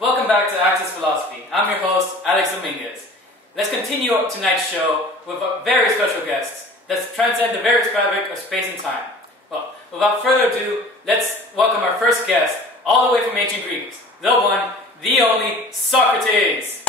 Welcome back to Access Philosophy. I'm your host, Alex Dominguez. Let's continue tonight's show with a very special guest that transcend the various fabric of space and time. Well, without further ado, let's welcome our first guest, all the way from ancient Greece, the one, the only, Socrates.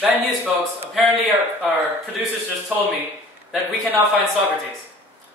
Bad news, folks. Apparently our producers just told me that we cannot find Socrates.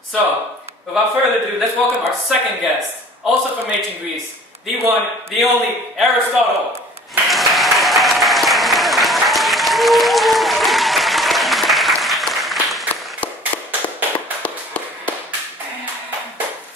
So, without further ado, let's welcome our second guest, also from ancient Greece, the one, the only, Aristotle.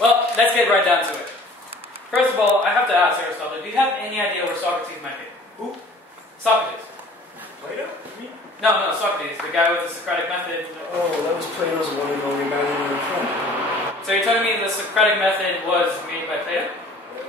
Well, let's get right down to it. First of all, I have to ask Aristotle, do you have any idea where Socrates might be? Who? Socrates. Plato? No, Socrates, the guy with the Socratic method. Oh, that was Plato's one and only imaginary friend. So you're telling me the Socratic method was made by Plato?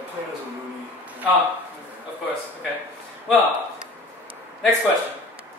Plato's a loony. Oh, of course, okay. Well, next question.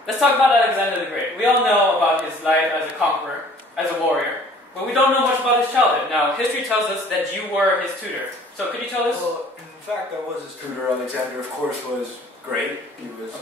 Let's talk about Alexander the Great. We all know about his life as a conqueror, as a warrior, but we don't know much about his childhood. Now, history tells us that you were his tutor. So could you tell us? Well, in fact, I was his tutor. Alexander, of course, was great. He was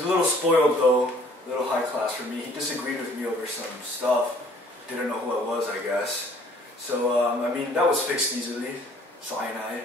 a little spoiled, though, a little high class for me. He disagreed with me over some stuff. Didn't know who I was, I guess. So, I mean, that was fixed easily. Cyanide.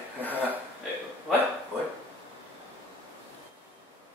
What? What?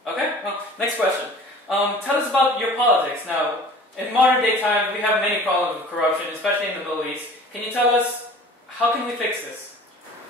Okay, well, next question. Tell us about your politics. Now, in modern day times, we have many problems with corruption, especially in the Middle East. Can you tell us, how can we fix this?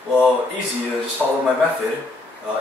Well, easy. Just follow my method.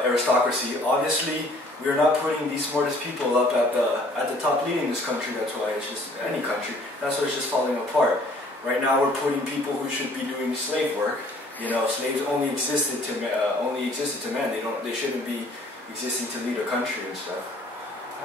Aristocracy. Obviously, we are not putting the smartest people up at the top leading this country. That's why it's just any country. That's why it's just falling apart. Right now, we're putting people who should be doing slave work. You know, slaves only existed to men. They shouldn't be existing to lead a country and stuff.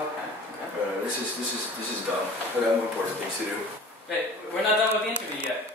Okay. This is dumb. I got more important things to do. Wait, we're not done with the interview yet.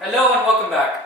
Hello and welcome back.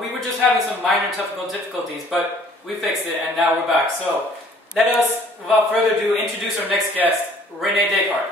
We were just having some minor technical difficulties, but we fixed it and now we're back. So, let us, without further ado, introduce our next guest, René Descartes.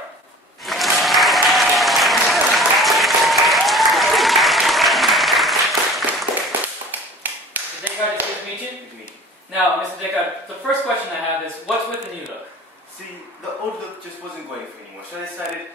Mr. Descartes, it's good to meet you. Good to meet you. Now, Mr. Descartes, the first question I have is, what's with the new look? See, the old look just wasn't going for anymore, so I decided,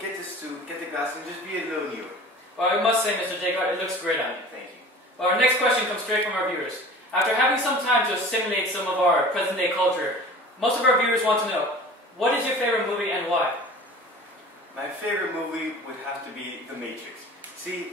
get this suit, get the glasses, and just be a little newer. Well, I must say, Mr. Descartes, it looks great on you. Thank you. Well, our next question comes straight from our viewers. After having some time to assimilate some of our present-day culture, most of our viewers want to know, what is your favorite movie and why? My favorite movie would have to be The Matrix. See,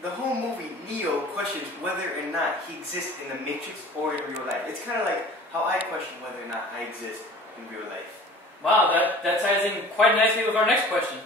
the whole movie, Neo questions whether or not he exists in the Matrix or in real life. It's kind of like how I question whether or not I exist in real life. Wow, that ties in quite nicely with our next question.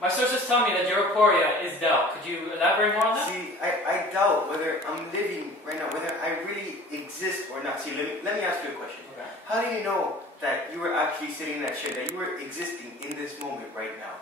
My sources tell me that your aporia is doubt. Could you elaborate more on that? See, I doubt whether I'm living right now, whether I really exist or not. See, let me ask you a question. Okay. How do you know that you were actually sitting in that chair, that you were existing in this moment right now?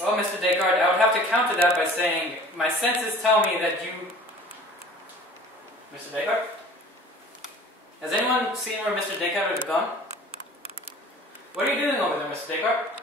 Well, Mr. Descartes, I would have to counter that by saying, my senses tell me that you... Mr. Descartes? Has anyone seen where Mr. Descartes has gone? What are you doing over there, Mr. Descartes?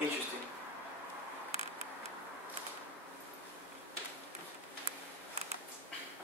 Interesting.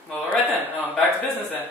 Well, alright then, back to business then.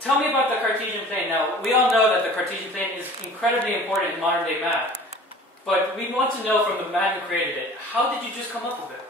Tell me about the Cartesian plane. Now, we all know that the Cartesian plane is incredibly important in modern day math. But we want to know from the man who created it, how did you just come up with it?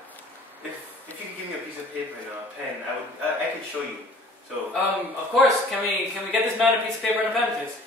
If you could give me a piece of paper and a pen, I could show you. So. Of course. Can we get this man a piece of paper and a pen, please?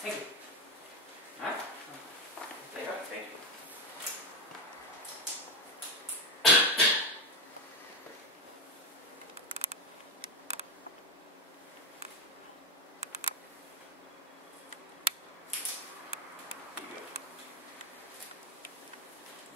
Thank you. Alright. Thank you.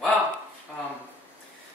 Wow.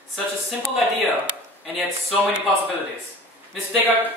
Such a simple idea, and yet so many possibilities. Mr. Descartes.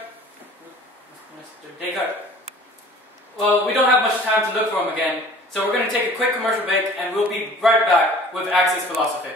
Well, we don't have much time to look for him again, So we're going to take a quick commercial break and we'll be right back with Axis Philosophy.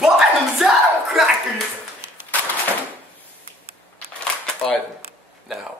Buy them Zao crackers! Buy them. Now.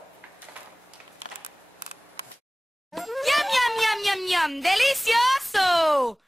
Yum, yum, yum, yum, yum. Delicioso!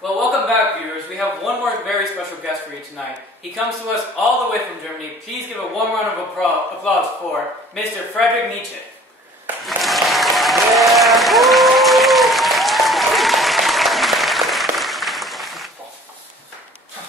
Well, welcome back, viewers. We have one more very special guest for you tonight. He comes to us all the way from Germany. Please give a warm round of applause for Mr. Friedrich Nietzsche.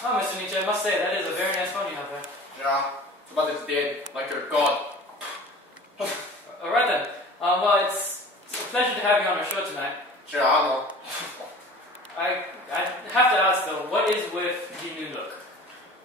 Oh, Mr. Nietzsche, I must say, that is a very nice phone you have there. Yeah, but it's dead, like your god. Alright then. Well, it's a pleasure to have you on our show tonight. Yeah, I know. I have to ask though, what is with the new look?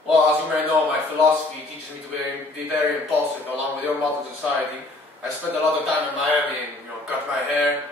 Well, as you may know, my philosophy teaches me to be very impulsive along with your modern society. I spent a lot of time in Miami and, cut my hair.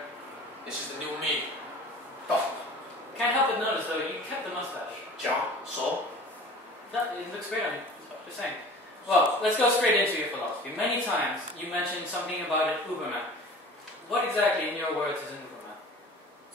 This is the new me. Can't help but notice though, you kept the mustache. Yeah, so? It looks great on you, just saying. Well, let's go straight into your philosophy. Many times you mentioned something about an Uberman. What exactly, in your words, is an Uberman?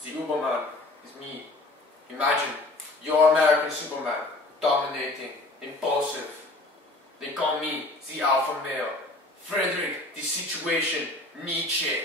The Uberman is me. Imagine, you're American Superman, dominating, impulsive. They call me the alpha male. Friedrich, the situation, Nietzsche.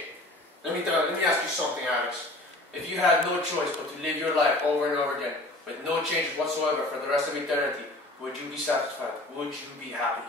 Let me ask you something, Alex. If you had no choice but to live your life over and over again, with no change whatsoever for the rest of eternity, would you be satisfied? Would you be happy?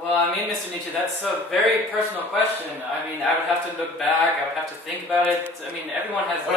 Well, I mean, Mr. Nietzsche, that's a very personal question. I mean, I would have to look back, I would have to think about it. I mean, everyone has... Wait,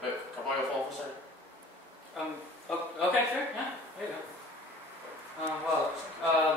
can I borrow your phone for a second? Okay, sure, yeah, there you go.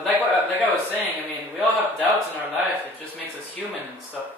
Like I was saying, I mean, we all have doubts in our life. It just makes us human and stuff.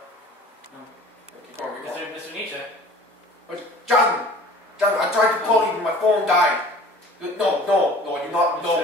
Keep going. Mr. Nietzsche. Wait, Jasmine, I tried to call you, but my phone died. No, you're not. No,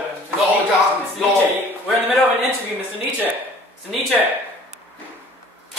Jasmine, Mr. no. Nietzsche, we're in the middle of an interview, Mr. Nietzsche. Mr. Nietzsche.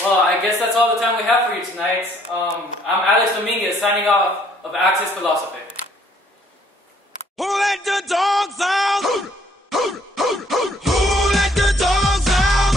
Well, I guess that's all the time we have for you tonight. I'm Alex Dominguez, signing off of Axis Philosophy. Who let the dogs out? Who let the dogs out?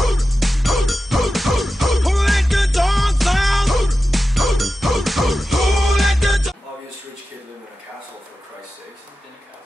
Who let the dogs out? Who let the dogs out? Obvious rich kid living in a castle, for Christ's sakes. In the castle.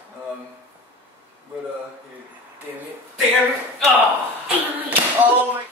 Damn it. Oh my...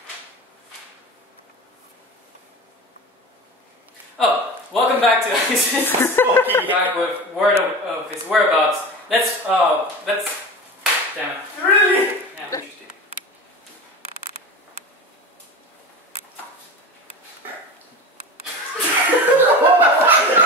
Oh, welcome back to Axis. Back with word of his whereabouts. Let's, damn it. Really? Yeah, interesting.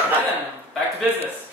Then, back to business.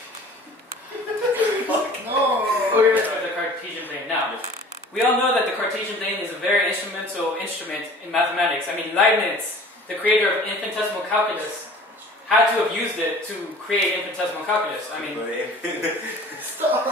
No. The Cartesian plane. Now, we all know that the Cartesian plane is a very instrumental instrument in mathematics. I mean, Leibniz, the creator of infinitesimal calculus, had to have used it to create infinitesimal calculus. I mean, Stop.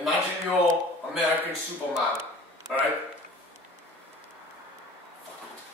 Imagine you're American Superman, alright?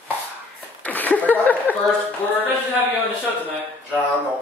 I got the first word. Pleasure to have you on the show tonight. Jano.